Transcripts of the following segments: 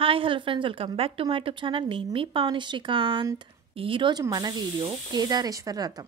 Hi hello friends, welcome back to my YouTube channel. నేను మీ పావని శ్రీకాంత్. ఈరోజు మన వీడియో కేదారేశ్వర రథం.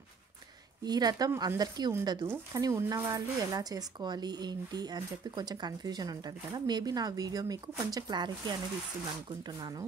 ఈ రథం అందరికీ ఉండదు, కానీ ఉన్నవాళ్ళు ఎలా చేసుకోవాలి ఏంటి అని చెప్పి కొంచెం కన్ఫ్యూజన్ ఉంటుంది కదా. మేబీ నా వీడియో మీకు కొంచెం క్లారిటీ అనేది ఇస్తుంది అనుకుంటున్నాను.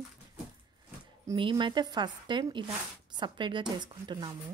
మేమైతే ఫస్ట్ టైం ఇలా సపరేట్గా చేసుకుంటున్నాము.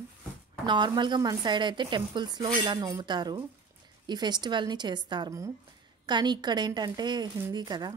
నార్మల్గా మన సైడ్ అయితే టెంపుల్స్లో ఇలా నోముతారు, ఈ ఫెస్టివల్ని చేస్తాము. కానీ ఇక్కడ ఏంటంటే హిందీ కదా,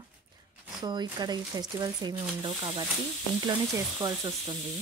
సో ఇక్కడ ఈ ఫెస్టివల్స్ ఏమీ ఉండవు కాబట్టి ఇంట్లోనే చేసుకోవాల్సి వస్తుంది.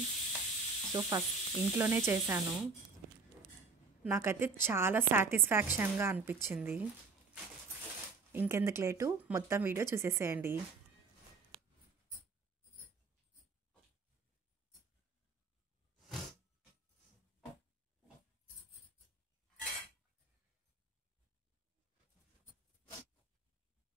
సో ఫస్ట్ ఇంట్లోనే చేశాను. నాకైతే చాలా సాటిస్ఫాక్షన్గా అనిపించింది. ఇంకెందుకు లేటు, మొత్తం వీడియో చూసేసేయండి.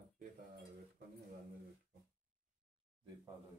అప్డేట్ పెట్టుకొని దాని మీద పెట్టుకో. దీపాలు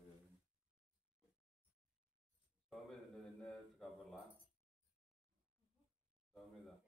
స్టవ్ మీద ఎన్న కాపర్లా స్టవ్ మీద నాకు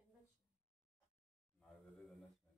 తెలియదు ఎన్న వచ్చినాయి.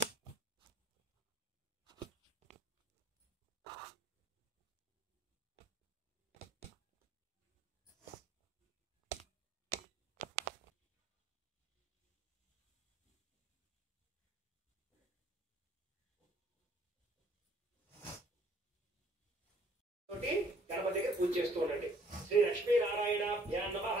పూజ చేస్తూ ఉండండి. శ్రీ లక్ష్మీనారాయణాభ్యాం నమః,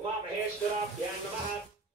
ఉమామహేశ్వరాభ్యాం నమః,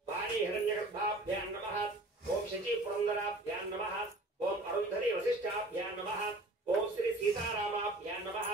వాణీ హిరణ్యగర్భాభ్యాం నమః, ఓం శచీ పురందరాభ్యాం నమః, ఓం అరుంధతి వశిష్ఠాభ్యాం నమః, ఓం శ్రీ సీతారామాభ్యాం నమః,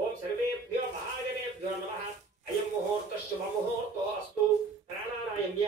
ఓం సర్వేభ్యో మహాజనేభ్యో నమః. అయం ముహూర్త శుభ ముహూర్తో అస్తు. ప్రాణానాయమ్య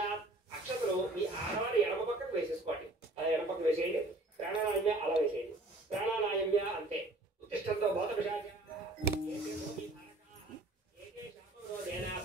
అక్షతలు మీ ఆడవారి ఎడమ పక్కకు వేసేసుకోండి. అలా ఎడమ పక్కకు వేసేయండి. ప్రాణానాయమ్య అలా వేసేయండి. ప్రాణానాయమ్య అంతే. ఉత్తిష్టంతో భౌత పిశాచ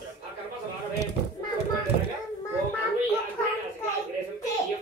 బ్రహ్మకర్మ సమారభే ఓం అగ్రేసం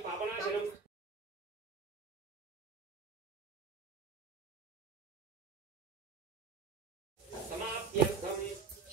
పాపనాశనం. समाप्यर्थम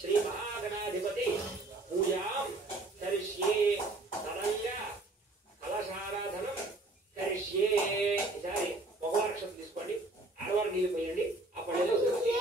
श्री महागणाधिपति पूजां करिष्ये तरंग कलशाराधनम करिष्ये. ఈసారి మగవారక్షత తీసుకోండి, ఆడవారు నీళ్ళు పోయండి. ఆ పళ్ళలో శ్రీ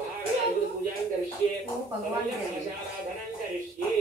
మహాగణాధిపతి పూజాం కరిష్యే तरंग కలశారాధనం కరిష్యే.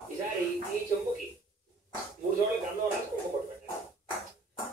ఈసారి ఈ చెంపుకి 3 చోట్ల గంధం రాసి కుంకుమ బొట్టు పెట్టండి.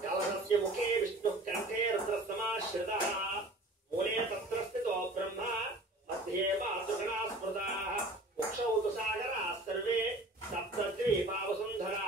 కలశస్య ముఖే విష్ణు కంఠే రుద్ర సమాశ్రితః మూలే తత్ర స్థితో బ్రహ్మ మధ్యే మాతృగణా స్మృతాః ముక్షౌ తు సాగరాः సర్వే సప్తద్వీపావసుంధరా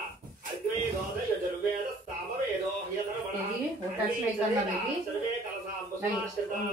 అగ్రే గోదయజుర్వేద సామవేదో హ్యధర్మణః సర్వే కలశాంబు సమాశ్రితాః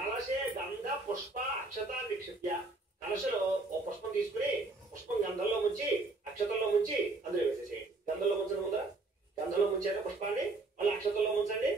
కలశే గంధ పుష్ప అక్షతా నిక్షిప్య. కలశలో ఓ పుష్పం తీసుకుని పుష్పం గంధంలో ముంచి అక్షతల్లో ముంచి అందులో వేసేసేయండి. గంధంలో ముంచడం ముందర గంధంలో ముంచాక పుష్పాన్ని మళ్ళీ అక్షతల్లో ముంచండి.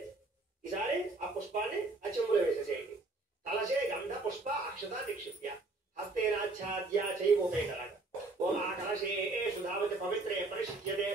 ఈసారి ఆ పుష్పాన్ని ఆ చెంబులో వేసేసేయండి. కలశే గంధ పుష్ప అక్షత నిక్షిప్య హస్తేనాచ్ఛాద్య చైవోపేకరాగ. ఓం ఆ కలశేషు ధావతి పవిత్రే పరిశుచ్యతే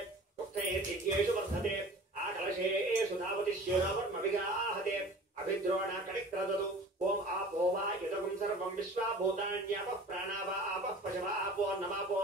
ఉక్తైర్యజ్ఞేషు వర్ధతే. ఆ కలశేషు ధావతి శిరోవర్మవిగాహతే అభిద్రోణ కణిక్రదతు. ఓం ఆపో వా యుతగం సర్వం విశ్వాభూతాన్యాపః ప్రాణావా ఆపః పశవ ఆపో నమాపో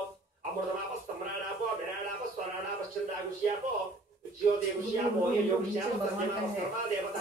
అమృతమాపః సమ్రాడాపో విరాడాపః స్వరాడాపశ్చందాగుష్యాపో జ్యోతిగుష్యాపో యోగుష్యాపో సత్యమాపః సర్వాదేవత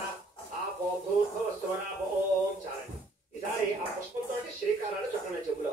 ఆపో భూర్భువస్సువరాపో. ఓం చాలండి. ఈసారి ఆ పుష్పంతో శ్రీకారాలు చుట్టండి చెంబులో.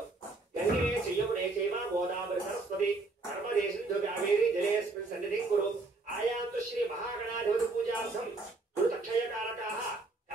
గంగే చెయ్యమునే చైవ గోదావరి సరస్వతి నర్మదే సింధు కావేరి జలేస్మిన్ సన్నిధిం కురు. ఆయాంతు శ్రీ మహాగణాధిపతి పూజార్థం దురితక్షయకారకాః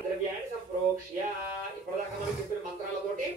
ద్రవ్యాన్ని సంప్రోక్ష్య. ఇప్పటిదాకా మనం చెప్పిన మంత్రాలతోటి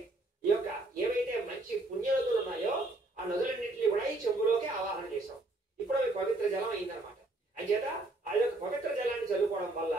ఈ యొక్క ఏవైతే మంచి పుణ్య నదులు ఉన్నాయో ఆ నదులన్నింటినీ కూడా ఈ చెంబులోకి ఆవాహన చేశాం. ఇప్పుడు అవి పవిత్ర జలం అయిందనమాట. అంచేత ఆ యొక్క పవిత్ర జలాన్ని చల్లుకోవడం వల్ల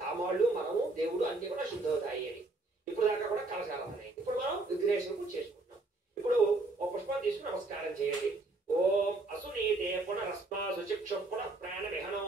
సామాళ్ళు మనము దేవుడు అన్ని కూడా శుద్ధవుతాయి అని. ఇప్పుడు దాకా కూడా కలశారాధన. ఇప్పుడు మనం విఘ్నేశ్వర పూజ చేసుకుంటున్నాం. ఇప్పుడు ఓ పుష్పం తీసుకుని నమస్కారం చేయండి. ఓం అసునీతే పునరస్మాసు చక్షు పునః ప్రాణ విహనో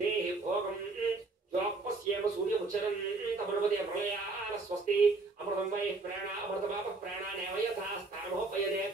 దేహి భోగం జ్వాపస్యేవ సూర్యముచ్చరం తమనుపదే ప్రళయాన స్వస్తి అమృతం వై ప్రాణ అమృతమాప ప్రాణానేవ యథా స్థానమోపయదే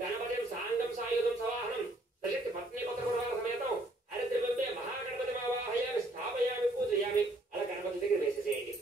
గణపతిం సాంగం సాయుధం సవాహనం సశక్తి పత్ని పత్రపురవార సమేతం హరిద్రబింబే మహాగణపతి ఆవాహయామి స్థాపయామి పూజయామి. అలా గణపతి దగ్గర వేసేసేయండి.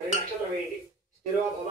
2 నక్షత్రం వేయండి. స్థిరో భవ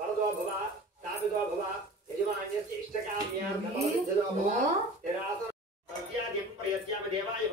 వరదో భవ స్థాపితో భవ యజమాన్యస్య ఇష్టకామ్యార్థ సిద్ధిదో భవ స్థిరాసన ప్రత్యాది ప్రయత్యామి దేవాయ.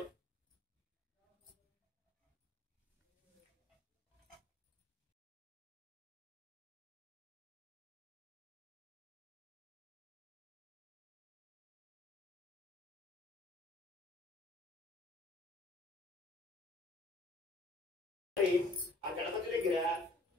ఆ గణపతి దగ్గర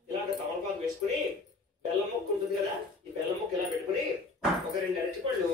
ఇలాంటి తమలపాకు వేసుకుని బెల్లం ముక్క ఉంటుంది కదా, ఈ బెల్లం ముక్క ఇలా పెట్టుకుని ఒక 2 అరటిపళ్ళు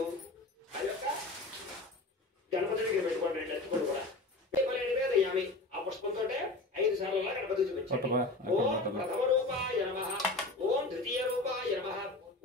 ఆ యొక్క గణపతి దగ్గర పెట్టుకోండి. 2 అరటిపళ్ళు కూడా యామి ఆ పుష్పంతో 5 సార్లు గణపతి చూపించండి. ఓం ప్రథమ రూపాయ నమః, ఓం ద్వితీయ రూపాయ నమః,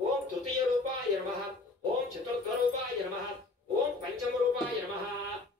ఓం తృతీయ రూపాయ నమః, ఓం చతుర్థ రూపాయ నమః, ఓం పంచమ రూపాయ నమః.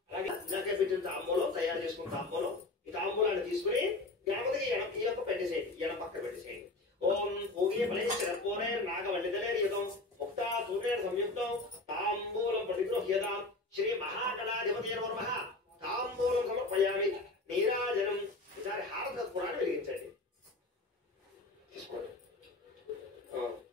అలాగే ఇందాక పెట్టిన తాంబూలం తయారు చేసుకున్న తాంబూలం, ఈ తాంబూలాన్ని తీసుకుని గణపతికి ఈ యొక్క పెట్టేసేయండి, ఎడం పక్క పెట్టేసేయండి. ఓం పూగే ఫలైశ్చరపూరే నాగవల్లిదలేర్యుతం ముక్తా సూర్యేణ సంయుక్తం తాంబూలం ప్రతిగృహ్యతాం. శ్రీ మహాగణాధిపతయే నమః. తాంబూలం సమర్పయామి. నీరాజనం. ఈసారి హారతత్పురాన్ని వెలిగించండి. తీసుకోండి.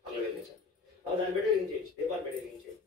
అలా వెలిగించండి. దాన్ని పెట్టి వెలిగించేయండి. దీపాన్ని పెట్టి వెలిగించేయండి.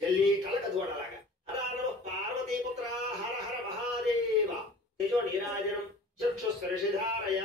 జల్లి కలక దూడలాగా హర నమ పార్వతీపుత్ర హర హర మహాదేవ తేజో నీరాజనం చక్షుస్పర్శధారయ.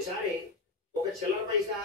ఈసారి ఒక చిల్లర పైసా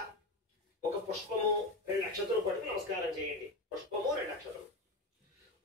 ఒక పుష్పము 2 అక్షతలు పట్టుకుని నమస్కారం చేయండి. పుష్పము 2 అక్షతలు.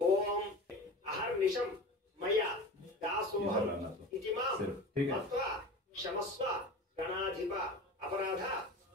ఓం అహర్నిశం మయ దాసోహం ఇతిమా మత్వా క్షమస్వ గణాధిప అపరాధ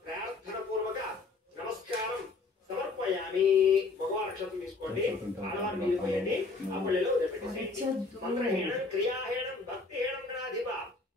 ప్రార్థన పూర్వక నమస్కారం సమర్పయామి. మగవారి అక్షతలు తీసుకోండి, ఆడవారి నీళ్ళు పోయండి, ఆ పళ్ళెలో వదిలిపెట్టేసేయండి. మంత్రహీనం క్రియాహీనం భక్తిహీనం గణాధిప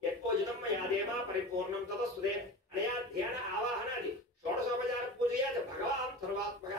యత్పోజితం మయా దేవ పరిపూర్ణం తదస్తుదే అనయా ధ్యాన ఆవాహనాది షోడశోపచార పూజయా భగవాన్ సర్వాత్మక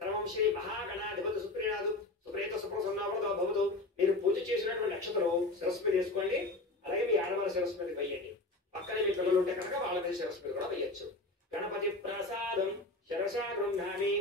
సర్వం శ్రీ మహాగణాధిపతి సుప్రీనాథు సుప్రీత సుప్రసన్నావృతో భవతు. మీరు పూజ చేసినటువంటి అక్షతలు శిరస్సు మీద వేసుకోండి. అలాగే మీ ఆడవారి శిరస్సు మీద వేయండి. పక్కనే మీ పిల్లలు ఉంటే కనుక వాళ్ళ మీద శిరస్సు మీద కూడా వేయచ్చు. గణపతి ప్రసాదం శిరసా గృహామి.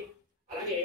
అలాగే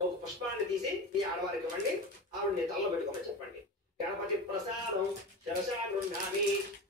ఒక పుష్పాన్ని తీసి మీ ఆడవారికి ఇవ్వండి, ఆవిడని తలలో పెట్టుకోమని చెప్పండి. గణపతి ప్రసాదం శిరసా గృహామి.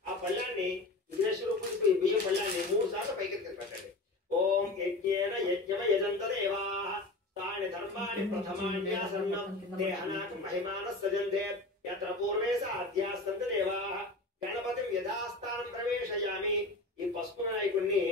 ఆ పళ్ళాన్ని విఘ్నేశ్వరుడికి బియ్యం పళ్ళాన్ని 3 సార్లు పైకి పెట్టండి. ఓం యజ్ఞేన యజ్ఞమ యజంత దేవాః తాని ధర్మాణి ప్రథమాన్యాసన్నం దేహనాక మహిమాన సజంతే యత్ర పూర్వే సాధ్యాస్తంత దేవాః గణపతిం యథాస్థానం ప్రవేశయామి. ఈ పసుపు వినాయకుడిని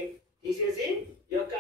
తీసేసి ఈ యొక్క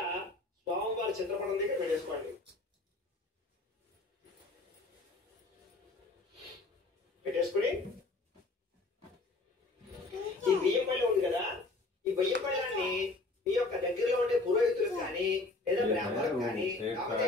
స్వామివారి చిత్రపటం దగ్గర పెట్టేసుకోండి. పెట్టేసుకుని ఈ బియ్యం పళ్ళి ఉంది కదా, ఈ బియ్యం పళ్ళాన్ని మీ యొక్క దగ్గరలో ఉండే పురోహితులకు కానీ లేదా బ్రాహ్మణులకు కానీ కాకపోతే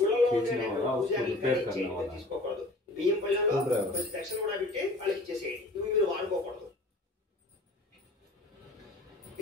గుళ్ళలో ఉండే పూజారులకు కానీ తీసుకోకూడదు. బియ్యం పళ్ళలో కొంచెం దక్షిణ కూడా పెట్టి వాళ్ళకి ఇచ్చేసేయండి. ఇవి మీరు వాడుకోకూడదు.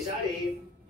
ఈసారి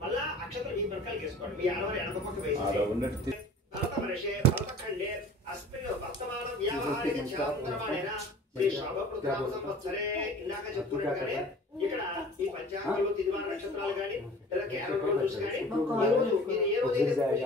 మళ్ళా అక్షతలు మీ పక్కలకి వేసుకోండి. మీ ఆడవారి ఎడమ పక్క వేసి భరత వర్షే భరతఖండే అస్మిన్ వర్తమాన వ్యావహారిక చాంద్రమాణేన శ్రీ శోభకృతామ సంవత్సరే ఇందాక చెప్పుకున్నట్టుగానే ఇక్కడ ఈ పంచాంగంలో తిదివార నక్షత్రాలు కానీ లేదా క్యాలెండర్ చూసి కానీ ఏ రోజు పూజ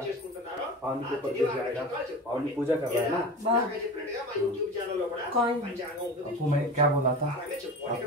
చేసుకుంటున్నారో ఆ తిదివార నక్షత్రాలు చెప్పుకోండి. చెప్పినట్టుగా మా యూట్యూబ్ ఛానల్ లో కూడా పంచాంగం ఉంటుంది. అలాగే చెప్పుకోండి.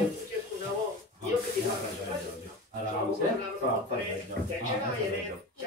పూజ చేసుకున్నామో ఈ యొక్క తిదివార నక్షత్రాలు आराम से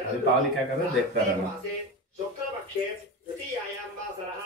अभी पावली क्या कर रहे देखता रहना. शुक्लपक्षे तृतीयायां वासरः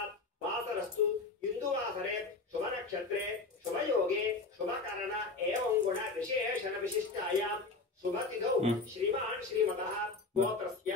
वासरस्तु हिन्दुवासरे शुभ नक्षत्रे शुभ योगे शुभ करण एवं गुण विशेषण विशिष्टायां शुभ तिथौ श्रीमान् श्रीमतः गोत्रस्य.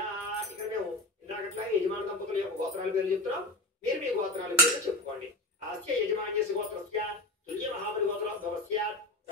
ఇక్కడ మేము ఇందాకట్లా యజమాని దంపతుల యొక్క గోత్రాల పేర్లు చెప్తున్నాం. మీరు మీ గోత్రాల పేర్లు చెప్పుకోండి. ఆస్య యజమాన్యస్య గోత్రస్య తుల్య మహాబలి గోత్రోద్భవస్య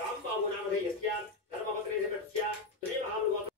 రాంబాబు నామధేయస్య ధర్మపత్రేశకస్య తుల్య మహాబలి గోత్ర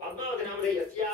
పద్మావతి నామధేయస్య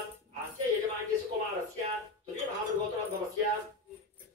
ఆస్య యజమాన్యస్య కుమారస్య తుల్య మహాబలి గోత్రోద్భవస్య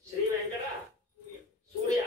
శ్రీ వెంకట సూర్య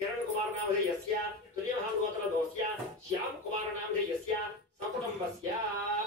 కిరణ్ కుమార్ నామధేయస్య తుల్య మహాబలి గోత్రోద్భవస్య శ్యామ్ కుమార్ నామధేయస్య సకుటుంబస్య.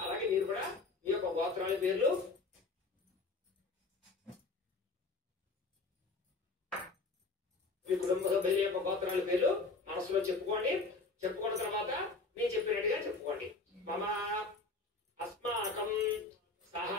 అలాగే మీరు కూడా మీ యొక్క గోత్రాల పేర్లు మీ కుటుంబ సభ్యుల యొక్క గోత్రాల పేర్లు మనసులో చెప్పుకోండి. చెప్పుకున్న తర్వాత నేను చెప్పినట్టుగా చెప్పుకోండి. మమ అస్మాకం సహ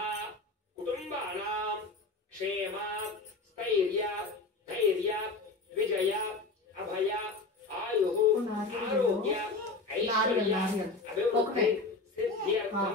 కుటుంబానాం క్షేమ స్థైర్య ధైర్య విజయ అభయ ఆయు ఆరోగ్య ఐశ్వర్య అభివృద్ధి సిద్ధ్యర్థం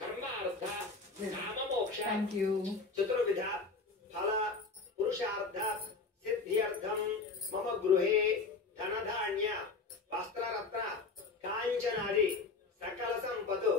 ధర్మార్థ కామమోక్ష చతుర్విధ ఫల పురుషార్థ సిద్ధ్యర్థం మమ గృహే ధనధాన్య వస్త్రరత్న కాంచనాది సకల సంపతు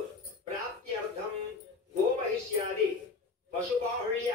ప్రాప్త్యర్థం గోమహిష్యాది పశుబాహుళ్య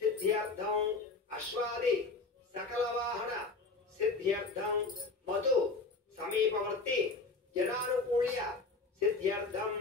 సిద్ధ్యర్థం అశ్వాది సకల వాహన సిద్ధ్యర్థం మధు సమీపవర్తి జనానుకూల్య సిద్ధ్యర్థం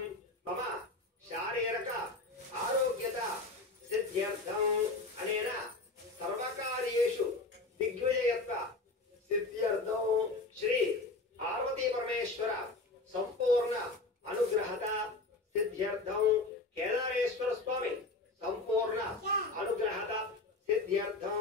మమ శారీరక ఆరోగ్యత సిద్ధ్యర్థం అనేన సర్వకార్యేషు దిగ్విజయత్వ సిద్ధ్యర్థం శ్రీ పార్వతీ పరమేశ్వర సంపూర్ణ అనుగ్రహత సిద్ధ్యర్థం కేదారేశ్వర స్వామి సంపూర్ణ అనుగ్రహత సిద్ధ్యర్థం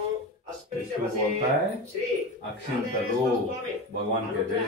అస్పృశ్యవసే శ్రీ స్వామి भगवान के दे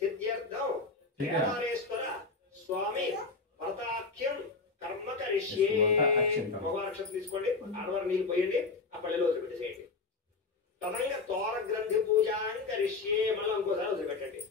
सिद्ध्यर्थं केदारेश्वर स्वामी व्रताख्यं కర్మ కరిష్యే మగవారు అక్షత తీసుకోండి ఆడవారు నీళ్ళు పోయండి ఆ పళ్ళెలో వదిలిపెట్టేసేయండి తదంగా తోర గ్రంథి పూజాం కరిష్యే మళ్ళీ ఇంకోసారి వదిలిపెట్టండి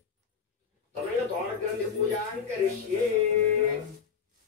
తదంగా తోర గ్రంథి పూజాం కరిష్యే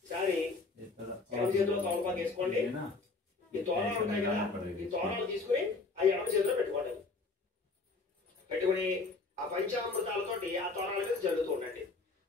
ఈసారి ఎడమ చేతిలో తోరపాకు వేసుకోండి ఈ తోరాలు ఉంటాయి కదా ఈ తోరాలు తీసుకుని ఆ ఎడమ చేతిలో పెట్టుకోండి పెట్టుకుని ఆ పంచామృతాలతోటి ఆ తోరాల మీద జల్లుతూ ఉండండి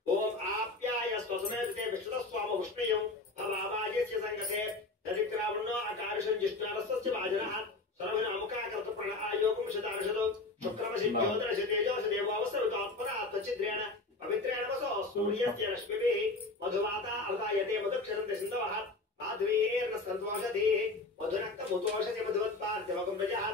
ఓం ఆప్యాయ స్వసమేతే విశ్వస్వామ ఉష్ణయం భవాజస్య సంగతే తదిక్రామణో ఆకారుషం జిష్ణారస్య వాజనః సర్వన అముఖాకర్త ప్రణః ఆయోగం శతార్షదో శుక్రమసిద్యోదరశ తేజోస దేవావసవితాత్మన ఆత్మచిద్రేణ పవిత్రేణ వసో సూర్యస్య రశ్మిభిః మధువాత అర్ధాయతే మధుక్షరంత సింధవః మాధ్వీర్న సంతోషధీః మధునక్తముతోషసి మధువత్పార్థివకం ప్రజః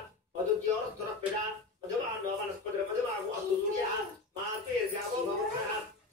మధుద్యోరస్తురః మధుమానో వనస్పతిర్ మధుమాగో అస్తు సూర్యః మాత్వేర్గావో భవనః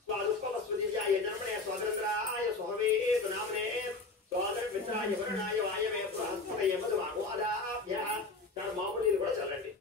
స్వాదుపవస్వదివ్యాయ జన్మనే స్వాతంత్రాయ సుహవేతు నామనే స్వాతంత్ర మిత్రాయ వరుణాయ వాయవే బృహస్పతయ మధుమాగో అదాభ్యః దాని మామూలు నీళ్ళు కూడా చల్లండి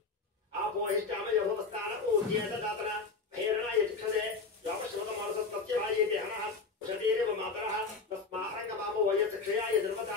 ఆ పోహిష్టామయ భవస్థాన ఊర్జేత దాతన భైరణాయ చిక్షదే యోగశ్రమత మానసత్య వాయేతే హనః ఉషతీరేవ మాతరః తస్మారంగ మామో వయసక్షయాయ జన్మత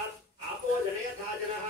ఆపో జనయథా జనః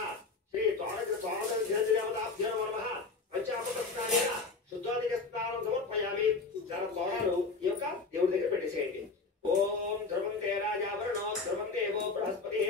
శ్రీ తోరదేవతాభ్యో నమః పంచామృత స్నానేన శుద్ధాధిక స్నానం సమర్పయామి చాలా తోరాలు ఈ యొక్క దేవుడి దగ్గర పెట్టేసేయండి ఓం ధ్రువం తే రాజావరణో ధ్రువం దేవో బృహస్పతి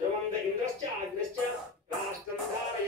ధ్రువం ద ఇంద్రశ్చ అగ్నిశ్చ రాష్ట్రం ధారయ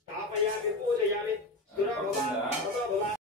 స్థాపయామి పూజయామి స్థిరభవ భవ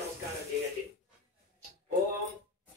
నమస్కారం చేయండి ఓం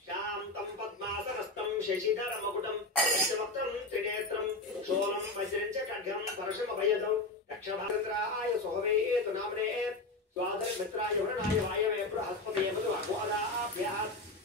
శాంతం పద్మాసనస్థం శశిధర మకుటం వక్త్రం త్రినేత్రం శూలం వజ్రం చ ఖడ్గం పరశుమభయదం దక్షభారద్రాయ సుహవేతు నామనే స్వాదర మిత్రాయ వరుణాయ వాయవే బృహస్పతయ మధువాగోదాభ్యః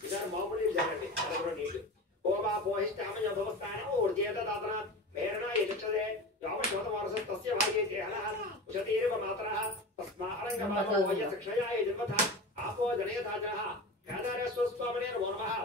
ఇదర్ మామూలు జరగండి అరవర నీళ్ళు ఓమా పోహిష్టామయ భవస్థాన ఊర్జేత దాతన ప్రేరణాయ చక్షదే యావశోత వారస తస్య వాయేతే హనః ఉషతీరేవ మాతరః తస్మారంగమామో వయసక్షయాయ జన్మత ఆపో జనయథా జనః కేదారేశ్వర స్వామినే నమో నమః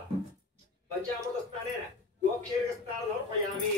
పంచామృత స్నానేన గోక్షీరక స్నానం సమర్పయామి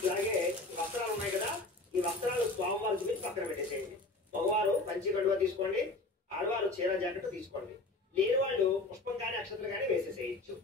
ఇలాగే వస్త్రాలు ఉన్నాయి కదా ఈ వస్త్రాలు స్వామివారి చూపించి పక్కన పెట్టేసేయండి మగవారు పంచి గడువ తీసుకోండి ఆడవారు చీర జాకెట్ తీసుకోండి లేని వాళ్ళు పుష్పం కానీ అక్షతలు కానీ వేసేసేయచ్చు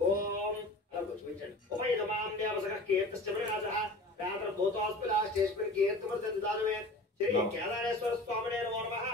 ఓం అలా చూపించండి ఉపయతమాం దేవసక కీర్తిశ్చమరాజః రాత్ర భూతాస్మిలా స్టేషన్ కీర్తిమర్దందానమే శ్రీ కేదారేశ్వర స్వామినే నమో నమః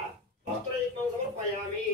వస్త్రయుగ్మం సమర్పయామి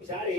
ఈసారి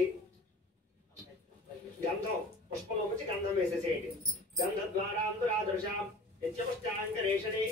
గంధం పుష్పంలో నుంచి గంధం వేసేసేయండి గంధద్వారాంధురాదృశాం నిత్యపుష్టాంకరేషణే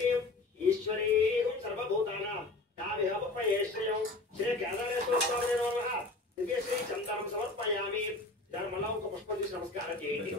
ఈశ్వరీం సర్వభూతానాం తామిహపయేశ్రయం శ్రీ కేదారేశ్వర స్వామినే నమో నమః దివ్యశ్రీ చందనం సమర్పయామి దాని మళ్ళా ఒక పుష్పం చూసి నమస్కారం చేయండి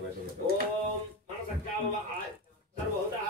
ఓం మనసక్కావ సర్వభూతః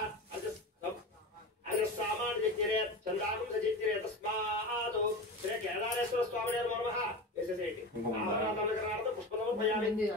అర్యసామాన్యజ్ఞరే చందానం సజిజ్ఞరే తస్మాత్ శ్రీ కేదారేశ్వర స్వామినే నమో నమః వేసేసేయండి ఆభరణాలంకరణార్థం పుష్పం సమర్పయామి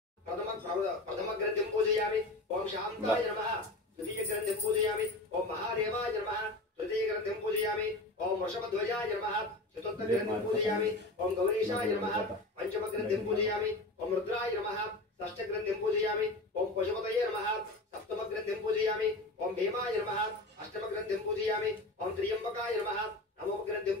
प्रथम ग्रंथिं पूजयामि ओम शांताय नमः द्वितीय ग्रंथिं पूजयामि ओम महादेवाय नमः तृतीय ग्रंथिं पूजयामि ओम वृषभध्वजाय नमः चतुर्थ ग्रंथिं पूजयामि ओम गौरीशाय नमः पंचम ग्रंथिं पूजयामि ओम रुद्राय नमः षष्ठ ग्रंथिं पूजयामि ओम पशुपतये नमः सप्तम ग्रंथिं पूजयामि ओम भीमाय नमः अष्टम ग्रंथिं पूजयामि ओम त्र्यंबकाय नमः नवम ग्रंथिं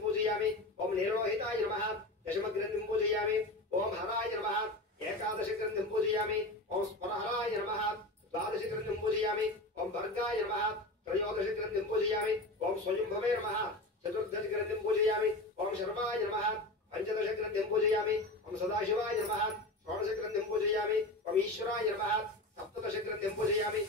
पूजयामि ओम नीललोहिताय नमः दशम ग्रंथिं पूजयामि ओम हराय नमः एकादश ग्रंथिं पूजयामि ओम स्मरहराय नमः द्वादश ग्रंथिं पूजयामि ओम भर्गाय नमः त्रयोदश ग्रंथिं पूजयामि ओम स्वयंभवे नमः चतुर्दश ग्रंथिं पूजयामि ओम शर्माय नमः पंचदश ग्रंथिं पूजयामि ओम सदाशिवाय नमः षोडश ग्रंथिं पूजयामि ओम ईश्वराय नमः सप्तदशग्रन्थिं पूजयामि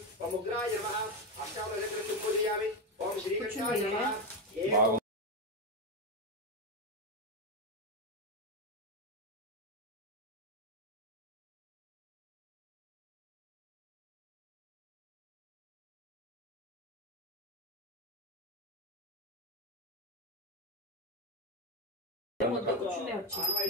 ओम उग्राय नमः अष्टादशग्रन्थिं पूजयामि ओम श्रीकृष्णाय नमः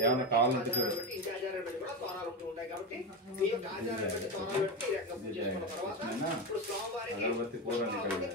ఏమైనా కావాలంటే చూడు. ఇంటి ఆచారాన్ని బట్టి కూడా తోరాలు ఉంటూ ఉంటాయి కాబట్టి మీ యొక్క ఆచారాన్ని బట్టి తోరాలు పెట్టి ఈ రకంగా పూజ చేసుకున్న తర్వాత ఇప్పుడు స్వామివారికి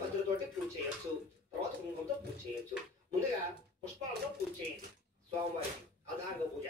పద్ధతితోటి పూజ చేయొచ్చు, తర్వాత కుంకుమతో పూజ చేయొచ్చు. ముందుగా పుష్పాలతో పూజ చేయండి స్వామివారికి అధాంగ పూజ.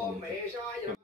ఓం మహేశాయ నమః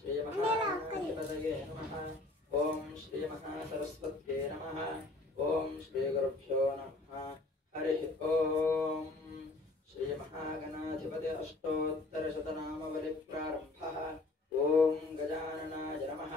श्री महागणपतये नमः ओम श्री महासरस्वत्यै नमः ओम श्री गुरुभ्यो नमः हरिः ओम श्री महागणाधिपति अष्टोत्तरशतनामवलि प्रारम्भः ओम गजाननाय नमः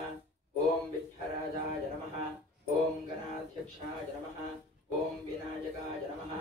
ओम विघ्नराजाय नमः ओम गणाध्यक्षाय नमः ओम विनायकाय नमः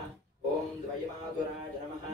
ओम द्वैमातुराय नमः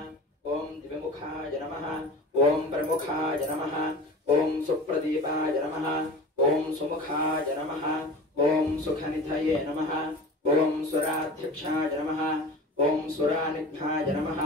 ओम द्विमुखाय नमः ओम प्रमुखाय नमः ओम सुप्रदीपाय नमः ओम सुमुखाय नमः ओम सुखनिधये नमः ओम सुराध्यक्षाय नमः ओम सुरानिध्याय नमः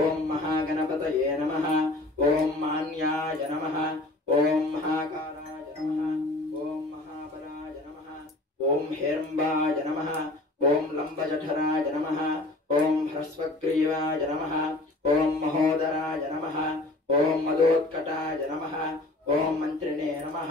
ओम महागणपतये नमः ओम मान्याय नमः ओम महाकाराय नमः ओम महाबलाय नमः ओम हेरम्बाय नमः ओम लंबजठराय नमः ओम ह्रस्वग्रीवाय नमः ओम महोदराय नमः ओम मदोत्कटाय नमः ओम मंत्रिणे नमः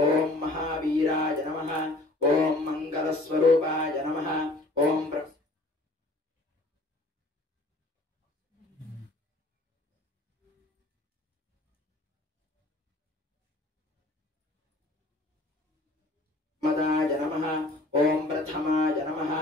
ओम महावीराय नमः ओम मंगलस्वरूपाय नमः ओम मदाय नमः ओम प्रथमाय नमः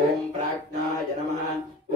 ओम प्राज्ञाय नमः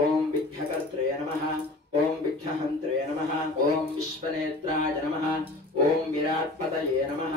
ओम विघ्नकर्त्रे नमः ओम विघ्नहन्त्रे नमः ओम विश्वनेत्राय नमः ओम विराट्पतये नमः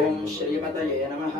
ओम श्रीपतये नमः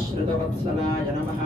श्रुतवत्सलाय नमः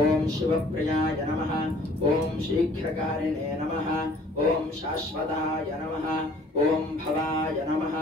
ओम शिवप्रियाय नमः ओम शीघ्रकारिणे नमः ओम शाश्वताय नमः ओम भवाय नमः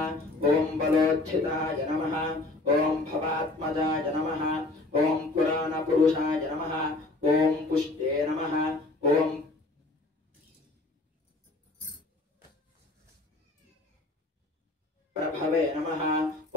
ओम बलोत्थिताय नमः ओम भवात्मजाय नमः ओम पुराणपुरुषाय नमः ओम पुष्टे नमः ओम प्रभवे नमः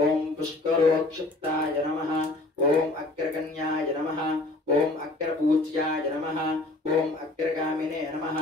ओम पुष्करोक्षिप्ताय नमः ओम अग्रगण्याय नमः ओम अग्रपूज्याय नमः ओम अग्रगामिने नमः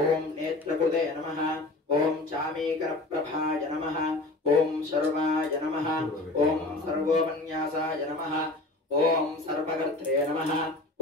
ओम नेत्रकृते नमः ओम चामीकरप्रभाय नमः ओम सर्वाय नमः ओम सर्वोपन्यासाय नमः ओम सर्वकर्त्रे नमः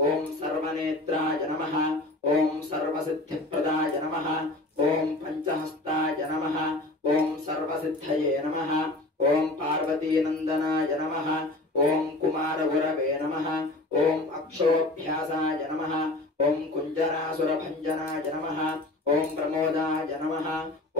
ओम सर्वनेत्राय नमः ओम सर्वसिद्धिप्रदाय नमः ओम पंचहस्ताय नमः ओम सर्वसिद्धये नमः ओम पार्वतीनंदनाय नमः ओम कुमारगुरवे नमः ओम अक्षोभ्यासाय नमः ओम कुंजरासुरभंजनाय नमः ओम प्रमोदाय नमः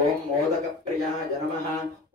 ओम मोदकप्रियाय नमः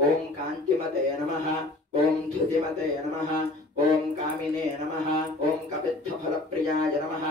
ओम कांतिमते नमः ओम धुतिमते नमः ओम कामिने नमः ओम कपित्थफलप्रियाय नमः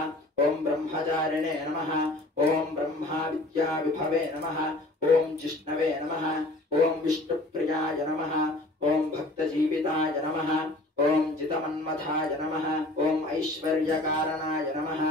ओम ब्रह्मचारिणे नमः ओम ब्रह्मा विद्या विभवे नमः ओम जिष्णवे नमः ओम विष्णुप्रियाय नमः ओम भक्तजीविताय नमः ओम जितमन्मथाय नमः ओम ऐश्वर्यकारणाय नमः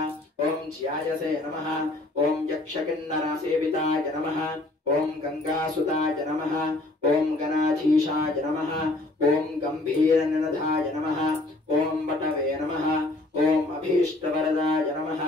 ओम ज्यायसे नमः ओम यक्षकिन्नरसेविताय नमः ओम गंगासुताय नमः ओम गणाधीशाय नमः ओम गंभीरनिनधाय नमः ओम वटवे नमः ओम अभीष्टवरदाय नमः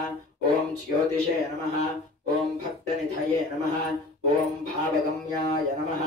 ओम ज्योतिषे नमः ओम भक्तनिधये नमः ओम भावगम्याय नमः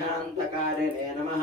विघ्नान्तकारिणे नमः।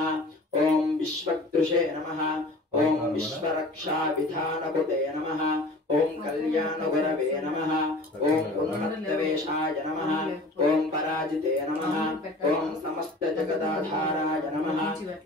ओम विश्वक्तृषे नमः। ओम विश्वरक्षाविधानकृते नमः। ओम कल्याणगुरवे नमः। ओम उन्मत्तवेशाय नमः। ओम पराजिते नमः। ओम समस्त जगदाधाराय नमः।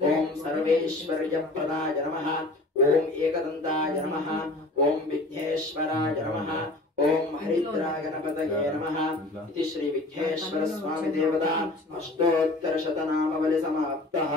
ओम सर्वेश्वर्यप्रदाय नमः। ओम एकदन्ताय नमः। ओम विघ्नेश्वराय नमः। ओम हरिद्राय गणपतये नमः। इति श्री विघ्नेश्वर स्वामी देवता अष्टोत्तरशतनामबलि समाप्तः।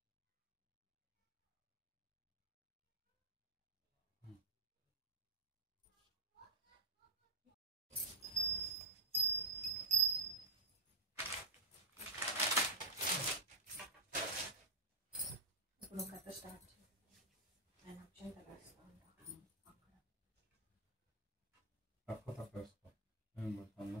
తక్కువ తక్కువ వేసుకో ఏం పెడతాను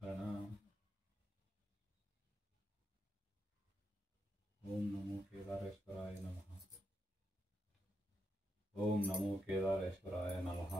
సరేనా. ఓం నమో కేదారేశ్వరాయ నమః. ఓం నమో కేదారేశ్వరాయ నమః.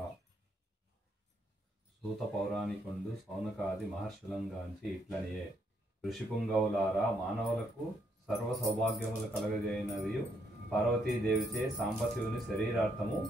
సూత పౌరాణికుండు సౌనకాది మహర్షులంగాంచి ఇట్లనియే ఋషిపుంగవులారా మానవులకు సర్వ సౌభాగ్యములు కలగజేయనది పార్వతీదేవిచే సాంబశివుని శరీరార్థము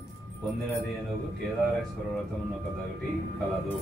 పొందినది ఎనుగు కేదారేశ్వర వ్రతమునొకటి కలదు.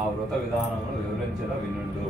ఆ వ్రత విధానమును వివరించద వినుండు.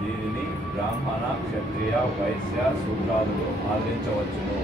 దీనిని బ్రాహ్మణ క్షత్రియ వైశ్య శూద్రాదులు ఆదరించవచ్చును.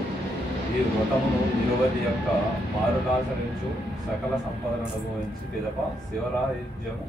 ఈ వ్రతమును నిరువధి యొక్క మారులాచరించు సకల సంపదలను అనుభవించి పిదప శివరాజ్యము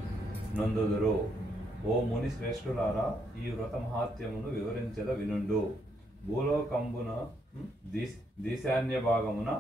నందుదురు. ఓ ముని శ్రేష్ఠులారా, ఈ వ్రత మహాత్యమును వివరించద వినుండు. భూలోకంబున ఈశాన్య భాగమున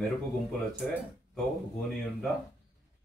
మెరుపు గుంపులచే తో గూనియుండ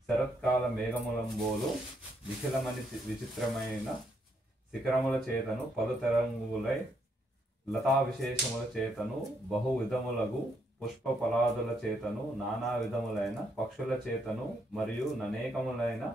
శరత్కాల మేఘములంబోలు నిఖిలమని విచిత్రమైన శిఖరముల చేతను పలు తరంగులై లతా విశేషముల చేతను బహు విధములగు పుష్ప ఫలాదుల చేతను నానా విధములైన పక్షుల చేతను మరియు అనేకములైన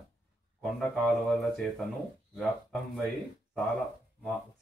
కొండ కాలువల చేతను వ్యాప్తంవై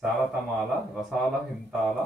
సాలతమాల రసాల హింతాల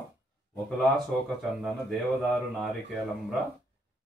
ముకులాశోక చందన దేవదారు నారికేళంబ్ర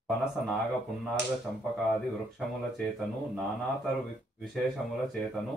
పనస నాగ పున్నాగ చంపకాది వృక్షముల చేతను నానాతరు విశేషముల చేతను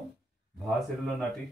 భాసిల్లు నటి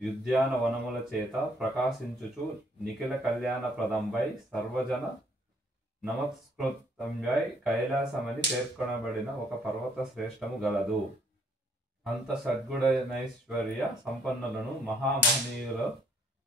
ఉద్యాన వనముల చేత ప్రకాశించుచు నిఖిల కళ్యాణ ప్రదంబై సర్వజన నమస్కృతంబై కైలాసమని పేర్కొనబడిన ఒక పర్వత శ్రేష్టము గలదు. అంత సద్గుణైశ్వర్య సంపన్నులను మహామహనీయుల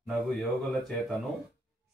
నగు యోగుల చేతను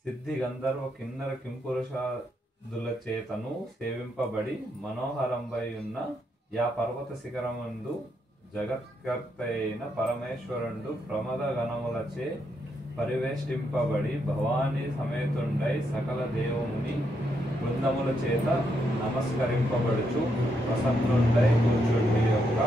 సిద్ధి గంధర్వ కిన్నర కింపురుషాదుల చేతను సేవింపబడి మనోహరంబై ఉన్న యా పర్వత శిఖరమందు జగత్కర్త అయిన పరమేశ్వరుడు ప్రమద గణములచే పరివేష్టింపబడి భవానీ సమేతుండై సకల దేవుని బృందముల చేత నమస్కరింపబడుచు ప్రసన్నుండై కూర్చుండి యొక్క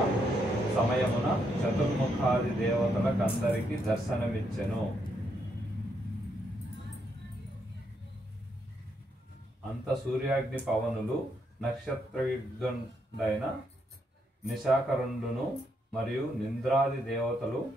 సమయమున చతుర్ముఖాది దేవతలకందరికి దర్శనమిచ్చెను. అంత సూర్యాగ్ని పవనులు నక్షత్రయుగ్నుడైన నిశాకరుండును మరియు నింద్రాది దేవతలు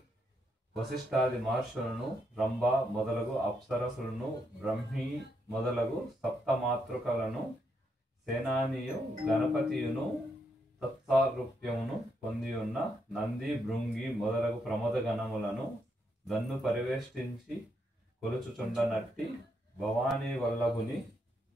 వశిష్ఠాది మహర్షులను రంభ మొదలగు అప్సరసులను బ్రహ్మి మొదలగు సప్తమాతృకలను సేనానియు గణపతియును తత్సారూప్యమును పొంది ఉన్న నంది భృంగి మొదలగు ప్రమద గణములను దన్ను పరివేష్టించి కొలుచుచుండనట్టి భవానీ వల్లభుని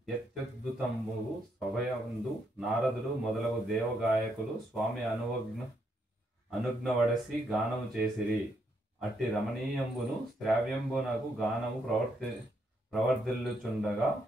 అత్యద్భుతము సభయందు నారదులు మొదలగు దేవగాయకులు స్వామి అనుజ్ఞవడసి గానము చేసిరి. అట్టి రమణీయంబును శ్రావ్యంబునకు గానము ప్రవర్ధిల్లుచుండగా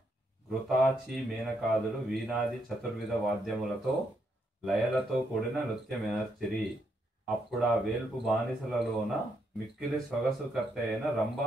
ఘృతాచి మేనకాదులు వీణాది చతుర్విధ వాద్యములతో లయలతో కూడిన నృత్యమెనర్చిరి. అప్పుడా వేల్పు బానిసలలోన మిక్కిలి సొగసుకర్త అయిన రంభ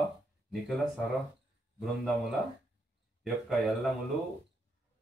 నిఖిల సర బృందముల యొక్క ఎల్లములు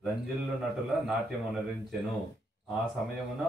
రంజిల్లు నటుల నాట్యమునరించెను. ఆ సమయమున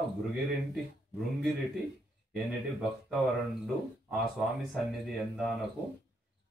భృంగిరిటి ఎనిటి భక్తవరుణుడు ఆ స్వామి సన్నిధి ఎందానకు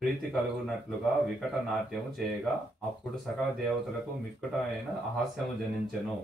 ప్రీతి కలుగునట్లుగా వికట నాట్యము చేయగా అప్పుడు సకల దేవతలకు మిక్కుటమైన హాస్యము జనించెను.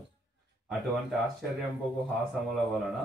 అటువంటి ఆశ్చర్యంబగు హాసముల వలన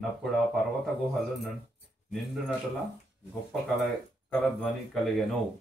నప్పుడు ఆ పర్వత గుహలు నిండు నటుల గొప్ప కల ధ్వని కలిగెను.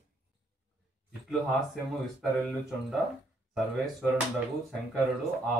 ఇట్లు హాస్యము విస్తరిల్లుచుండ సర్వేశ్వరుండగు శంకరుడు ఆ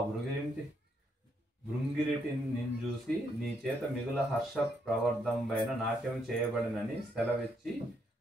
భృంగిరిటి నింజూసి నీ చేత మిగుల హర్ష ప్రవర్ధంబైన నాట్యం చేయబడినని సెలవిచ్చి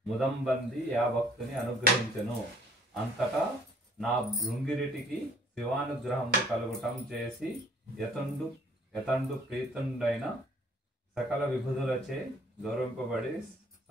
ముదంబంది యా భక్తుని అనుగ్రహించెను. అంతటా నా భృంగిరిటికి శివానుగ్రహము కలుగుటం చేసి యతండు ప్రీతుండైన సకల విభుదులచే గౌరవింపబడి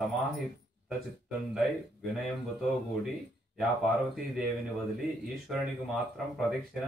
సమాహిత చిత్తుండై వినయంబుతో కూడి యా పార్వతీదేవిని వదిలి ఈశ్వరునికి మాత్రం ప్రదక్షిణ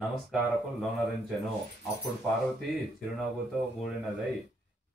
నమస్కారపు లోనరించెను. అప్పుడు పార్వతి చిరునవ్వుతో కూడినదై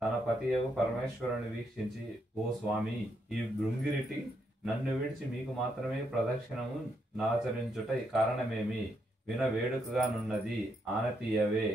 తన పతియగు పరమేశ్వరుని వీక్షించి, ఓ స్వామి, ఈ భృంగిరిటి నన్ను విడిచి మీకు మాత్రమే ప్రదక్షిణము నాచరించుట కారణమేమి? విన వేడుకగానున్నది ఆనతీయవే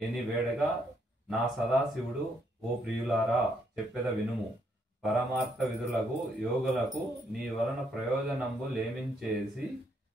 ఎని వేడగా, నా సదాశివుడు, ఓ ప్రియులారా, చెప్పెద వినుము. పరమార్థ విధులకు యోగులకు నీ వలన ప్రయోజనంబు లేమించేసి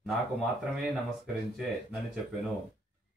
నాకు మాత్రమే నమస్కరించే నని చెప్పెను.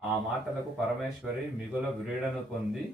ఆ మాటలకు పరమేశ్వరి మిగుల వ్రీడను పొంది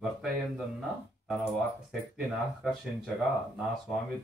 భర్తయందున్న తన శక్తిని ఆకర్షించగా నా స్వామి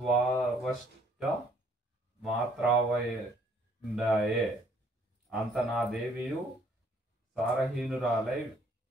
స్వవష్ట మాత్రావయే అంత నా దేవియు సారహీనురాలై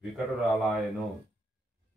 వికటురాలాయను.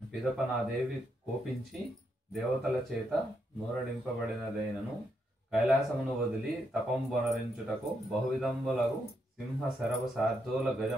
పిదప నా దేవి కోపించి దేవతల చేత నూరడింపబడినదైనను కైలాసమును వదిలి తపంబొనరించుటకు బహువిధంబులకు సింహ శరభ శార్దూల గజ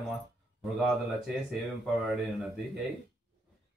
మృగాదులచే సేవింపబడినది అయి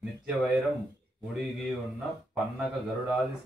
నిత్యవైరం ముడిగి ఉన్న పన్నక గరుడాది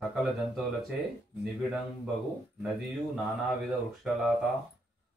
సకల జంతువులచే నిబిడంబగు నదియు నానావిధ వృక్షలత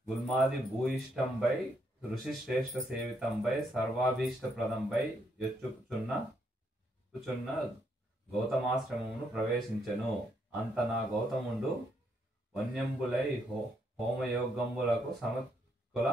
గుల్మాది భూయిష్టంపై ఋషిశ్రేష్ఠ సేవితంపై సర్వాభీష్టప్రదంపై ఎచ్చుచున్న గౌతమాశ్రమమును ప్రవేశించెను. అంత నా గౌతముండు వన్యంబులై హోమయోగంబులకు సమకుల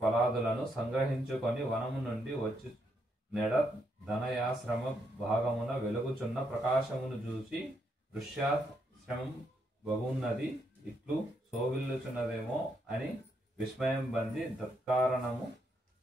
ఫలాదులను సంగ్రహించుకొని వనము నుండి వచ్చి నెడ ధనయాశ్రమ భాగమున వెలుగుచున్న ప్రకాశమును చూసి దృశ్యాశ్రమం బగున్నది ఇట్లు సోవిల్లుచున్నదేమో అని విస్మయం బంది తత్కారణము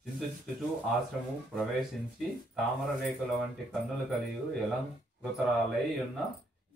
చింతించుచు ఆశ్రమము ప్రవేశించి తామర రేకుల వంటి కన్నులు కలిగి ఎలంకృతరాలై ఉన్న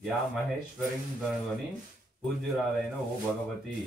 యా మహేశ్వరిం గనుగొని పూజ్యురాలైన ఓ భగవతి,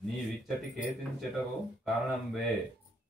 నీ విచ్చటి కేతించటకు కారణంబే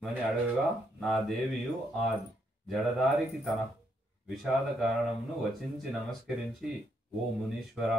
మని అడగగా నా దేవియు ఆ జడదారికి తన విషాద కారణమును వచించి నమస్కరించి, ఓ మునీశ్వర,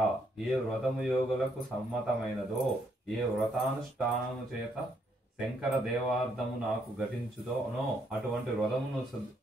ఏ వ్రతము యోగులకు సమ్మతమైనదో ఏ వ్రతానుష్ఠానము చేత శంకర దేవార్థము నాకు ఘటించుతోనో అటువంటి వ్రతమును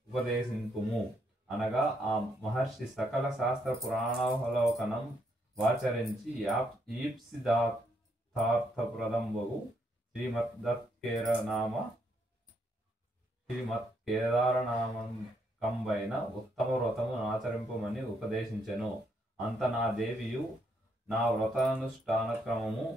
ఉపదేశింపుము అనగా ఆ మహర్షి సకల శాస్త్ర పురాణావలోకనం వాచరించి ఈప్సిదార్థప్రదంబగు శ్రీమత్కేదారనామంకంబైన ఉత్తమ వ్రతము ఆచరింపమని ఉపదేశించెను. అంత నా దేవియు నా వ్రతానుష్ఠాన క్రమము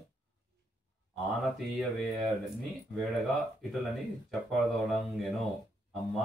ఆనతీయవేని వేడగా ఇటులని చెప్పదొడంగెను. అమ్మ,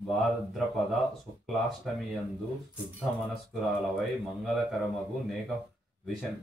భాద్రపద శుక్లాష్టమియందు శుద్ధ మనస్కురాలవై మంగళకరమగు నేక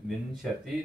వింశతి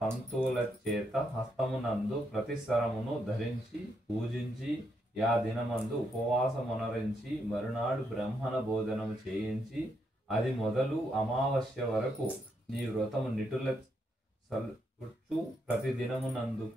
తంతువుల చేత హస్తమునందు ప్రతి స్వరమును ధరించి పూజించి యా దినమందు ఉపవాసమునరించి మరునాడు బ్రహ్మణ భోజనము చేయించి అది మొదలు అమావాస్య వరకు నీ వ్రతము నిటుల సల్పుచు ప్రతి దినమునందు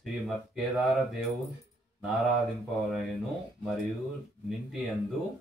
శ్రీమత్కేదార దేవు నారాధింపవలెను. మరియు నింటి యందు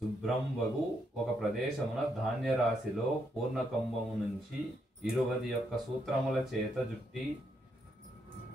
శుభ్రంబగు ఒక ప్రదేశమున ధాన్యరాశిలో పూర్ణకంబము నుంచి 21 సూత్రముల చేత జుట్టి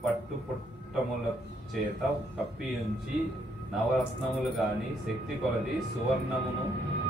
పట్టుపుట్టముల చేత కప్పి ఉంచి నవరత్నములు గాని శక్తి కొలది సువర్ణమును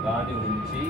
గాని ఉంచి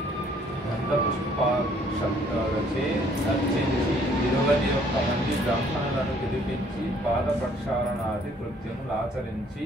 గంధపుష్పాక్షతలచే నర్చించి 21 మంది బ్రాహ్మణులను పిలిపించి పాద ప్రక్షాళనాది కృత్యములాచరించి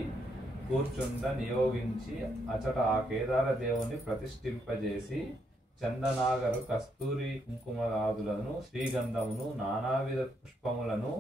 కూర్చుండ నియోగించి అచట ఆ కేదార దేవుని ప్రతిష్ఠింపజేసి చందనాగరు కస్తూరి కుంకుమరాదులను శ్రీగంధమును నానావిధ పుష్పములను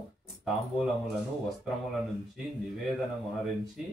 తాంబూలములను వస్త్రముల నుంచి నివేదనమునరించి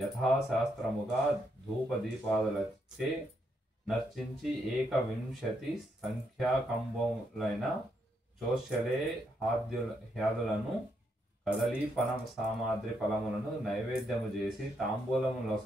యథాశాస్త్రముగా ధూపదీపాదులచే నర్చించి 21 సంఖ్యాకంబములైన చోష్యలే హ్యాదులను కదలి పన సామాద్రి ఫలములను నైవేద్యము చేసి తాంబూలము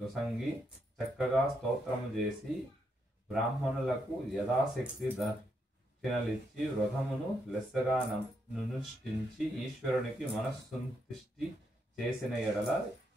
లొసంగి చక్కగా స్తోత్రము చేసి బ్రాహ్మణులకు యథాశక్తి దక్షిణలిచ్చి వ్రతమును లెస్సగా నునుష్ఠించి ఈశ్వరునికి మనస్సుంతిష్టి చేసిన ఎడల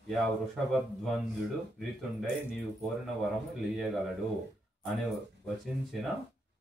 యా వృషభధ్వంజుడు ప్రీతుండై నీవు కోరిన వరము లీయగలడు అని వచించిన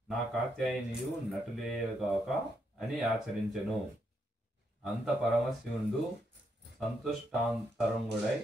నా కాత్యాయనియు నటులేగాక అని ఆచరించెను. అంత పరమశివుడు సంతుష్టాంతరంగుడై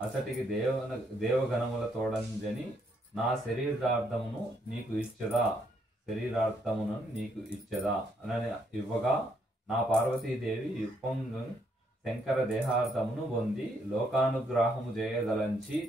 అతటికి దేవగణముల తోడంజని నా శరీరార్థమును నీకు ఇచ్చదా అని ఇవ్వగా నా పార్వతీదేవి యుప్పంగు శంకర దేహార్థమును పొంది లోకానుగ్రహము చేయదలంచి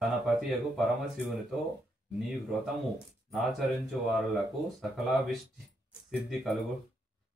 తన పతియగు పరమశివునితో నీ వ్రతము నాచరించు వారులకు సకలాభిష్టి సిద్ధి కలుగు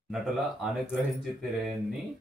నటుల అనుగ్రహించితిరేని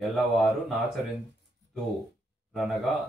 ఎల్లవారు నాచరింతు రనగా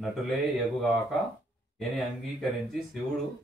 నటులే ఎగుగాక అని అంగీకరించి శివుడు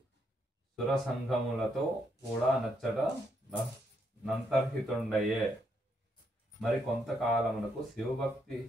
సురసంఘములతో కూడా నచ్చట నంతర్హితుండయే. మరి కొంతకాలమునకు శివభక్తి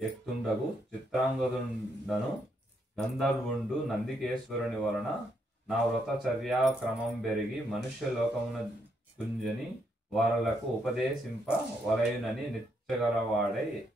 ఎక్కుండగు చిత్రాంగదుండను గంధర్వుండు నందికేశ్వరుని వలన నా వ్రతచర్యాక్రమం పెరిగి మనుష్య లోకమున కుంజని వారలకు ఉపదేశింప వలయునని నిచ్చగలవాడై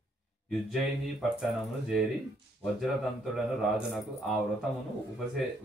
ఉజ్జయిని పట్టణమును చేరి వజ్రదంతుడను రాజునకు ఆ వ్రతమును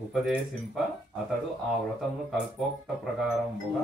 ఉపదేశింప అతడు ఆ వ్రతమును కల్పోక్త ప్రకారముగా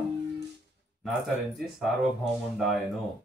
నాచరించి సార్వభౌముండాయను.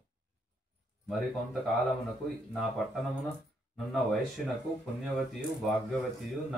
మరి కొంతకాలమునకు నా పట్టణమున నున్న వైశ్యునకు పుణ్యవతియు భాగ్యవతియు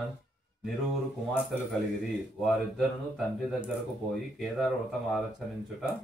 నిరువురు కుమార్తెలు కలిగిరి. వారిద్దరును తండ్రి దగ్గరకు పోయి కేదార వ్రతం ఆచరించుట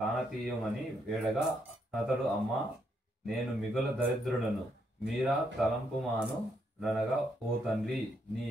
కానతీయమని వేడగా అతడు అమ్మ నేను మిగుల దరిద్రుడను మీరా తలంపుమాను అనగా ఓ తండ్రి నీ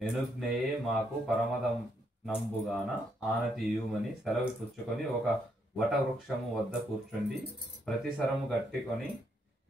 ఎనుజ్ఞయే మాకు పరమదం నంబుగాన ఆనతీయుమని సెలవు పుచ్చుకొని ఒక వటవృక్షము వద్ద కూర్చుండి ప్రతిసరము గట్టికొని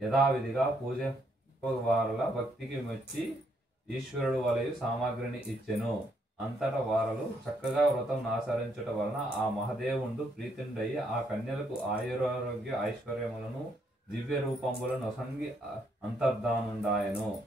యథావిధిగా పూజ వారల భక్తికి మెచ్చి ఈశ్వరుడు వలయు సామాగ్రిని ఇచ్చెను. అంతటా వారలు చక్కగా వ్రతం ఆచరించుట వలన ఆ మహదేవుండు ప్రీతుండయి ఆ కన్యలకు ఆయురారోగ్య ఐశ్వర్యములను దివ్య రూపములను నొసంగి అంతర్ధానుండాయను.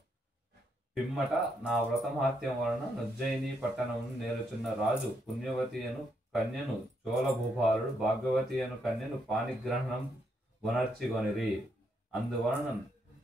పిమ్మట నా వ్రతమహత్యం వలన ఉజ్జయిని పట్టణమును నేలుచున్న రాజు పుణ్యవతి అను కన్యను చోళభూపాలుడు భాగ్యవతి అను కన్యను పాణిగ్రహణం వనర్చిగొనిరి. అందువలన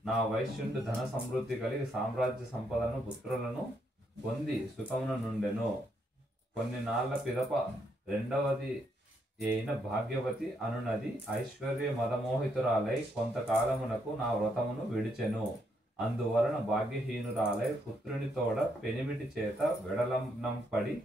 నా వైశ్యుండు ధన సమృద్ధి కలిగి సామ్రాజ్య సంపదను పుత్రులను పొంది సుఖమున నుండెను. కొన్ని నాళ్ల పిదప రెండవది అయిన భాగ్యవతి అనునది ఐశ్వర్య మదమోహితురాలై కొంతకాలమునకు నా వ్రతమును విడిచెను. అందువలన భాగ్యహీనురాలై పుత్రుని తోడ పెనిమిటి చేత వెడలంనం పడి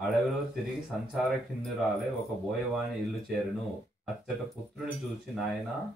అడవిలో తిరిగి సంచార కిందురాలై ఒక బోయవాని ఇల్లు చేరును. అచ్చట పుత్రుని చూచి నాయన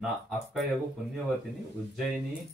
నా అక్కయగు పుణ్యవతిని ఉజ్జయిని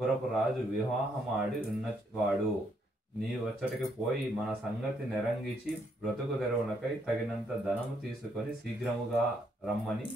పురపు రాజు వివాహమాడి ఉన్నవాడు నీవచ్చటికి పోయి మన సంగతి నెరంగిచి బ్రతుకు తెరవునకై తగినంత ధనము తీసుకొని శీఘ్రముగా రమ్మని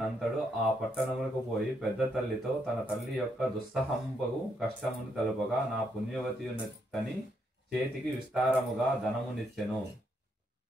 నంతడు ఆ పట్టణములకు పోయి పెద్ద తల్లితో తన తల్లి యొక్క దుస్సహంబగు కష్టమును తెలుపగా నా పుణ్యవతి తని చేతికి విస్తారముగా ధనమునిచ్చెను.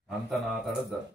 అంతనాతడు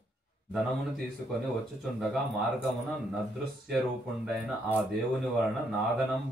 ధనమును తీసుకొని వచ్చుచుండగా మార్గమున నదృశ్య రూపుండైన ఆ దేవుని వలన నాదనం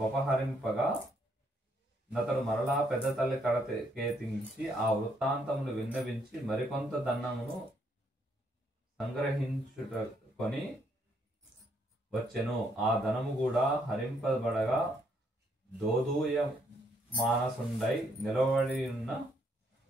బపహరింపగా నతడు మరలా పెద్ద తల్లి కడకేతించి ఆ వృత్తాంతమును విన్నవించి మరికొంత ధనమును సంగ్రహించుకొని వచ్చెను. ఆ ధనము కూడా హరింపబడగా దోదూయ మానసుండై నిలబడి ఉన్న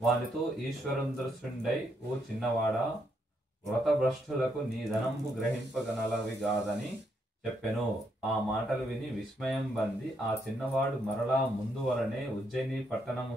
వానితో ఈశ్వరుందృశుండై, ఓ చిన్నవాడా, వ్రతభ్రష్టులకు నీ ధనంబు గ్రహింపగనలవి కాదని చెప్పెను. ఆ మాటలు విని విస్మయం బంది ఆ చిన్నవాడు మరలా ముందు వలనే ఉజ్జయిని పట్టణము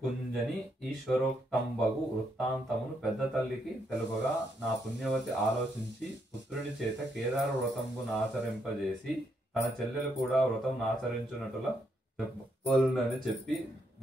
కుంజని ఈశ్వరోక్తంబగు వృత్తాంతమును పెద్ద తల్లికి తెలుపగా, నా పుణ్యవతి ఆలోచించి పుత్రుని చేత కేదార వ్రతంబును ఆచరింపజేసి తన చెల్లెలు కూడా వ్రతం ఆచరించున్నట్టులా చెప్పవలనని చెప్పి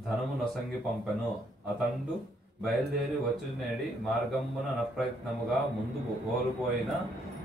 ధనము నొసంగి పంపెను. అతండు బయలుదేరి వచ్చునేడి మార్గమున నప్రయత్నముగా ముందు కోల్పోయిన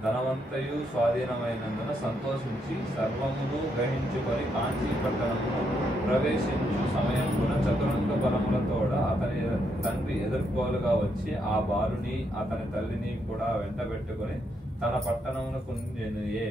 ధనవంతయు స్వాధీనమైనందున సంతోషించి సర్వమును గ్రహించుకొని కాంచీ పట్టణమును ప్రవేశించు సమయమున చతురంగ బలములతోడ అతని తండ్రి ఎదుర్కోలుగా వచ్చి ఆ బాలుని అతని తల్లిని కూడా వెంటబెట్టుకొని తన పట్టణమును కుంజెనుయే.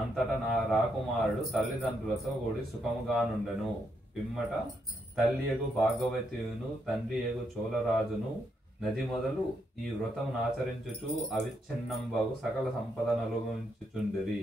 అంతటా నా రాకుమారుడు తల్లిదండ్రులతో కూడి సుఖముగానుండెను. పిమ్మట తల్లియగు భాగవతియును తండ్రియగు చోళరాజును నది మొదలు ఈ వ్రతమును ఆచరించుచు అవిచ్ఛిన్నంబగు సకల సంపదను అనుభవించుచుండిరి.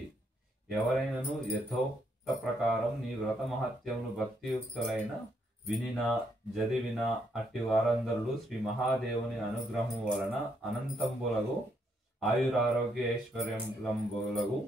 ఎవరైనను యథోక్త ప్రకారం నీ వ్రత మహత్యమును భక్తియుక్తులైన వినినా చదివినా అట్టి వారందరూ శ్రీ మహాదేవుని అనుగ్రహము వలన అనంతంబులగు ఆయురారోగ్య ఐశ్వర్యములంబులగు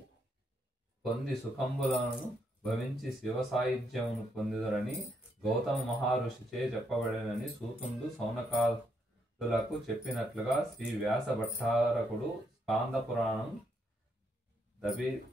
పొంది సుఖంబులను భవించి శివ సాయుధ్యమును పొందిదరని గౌతమ మహర్షిచే చెప్పబడినని సూతుండు సౌనకాదులకు చెప్పినట్లుగా శ్రీ వ్యాస భట్టారకుడు స్కాంద పురాణం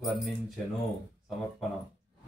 వర్ణించెను. సమర్పణం.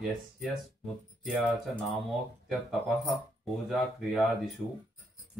యస్య స్మృత్యాచ నామోక్త్య తపః పూజా క్రియాదిషు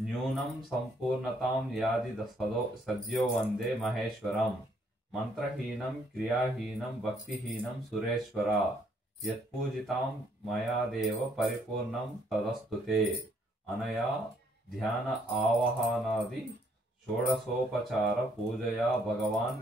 న్యూనం సంపూర్ణతాం యాది సద్యో వందే మహేశ్వరం. మంత్రహీనం క్రియాహీనం భక్తిహీనం సురేశ్వర. యత్పూజితాం మయాదేవ పరిపూర్ణం తదస్తుతే. అనయా ధ్యాన ఆవాహనాది షోడశోపచార పూజయా భగవాన్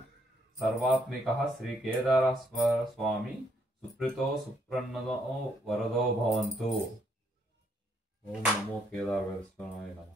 సర్వాత్మికః శ్రీ కేదారేశ్వర స్వామి సుప్రీతో సుప్రన్నదో వరదో భవంతు. ఓం నమో కేదారేశ్వరాయ నమః.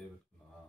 చేపెట్టుకున్నావా?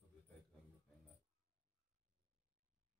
కొద్దిగా టైట్ కనిపిస్తుందా?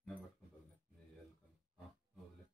నేను పట్టుకుంటాను. వదిలే.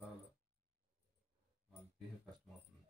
చాలా వాళ్ళు తీసే కష్టం అవుతుంది.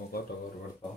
ఒక టవర్ పెడతా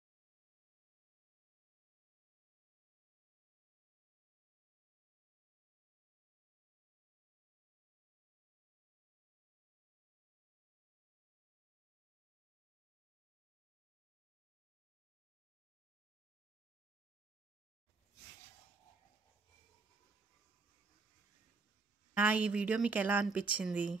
ఈ వీడియో మీకు ఎలా అనిపించింది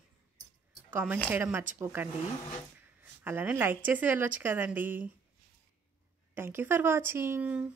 కామెంట్ చేయడం మర్చిపోకండి. అలానే లైక్ చేసి వెళ్ళొచ్చు కదండి. Thank you for watching.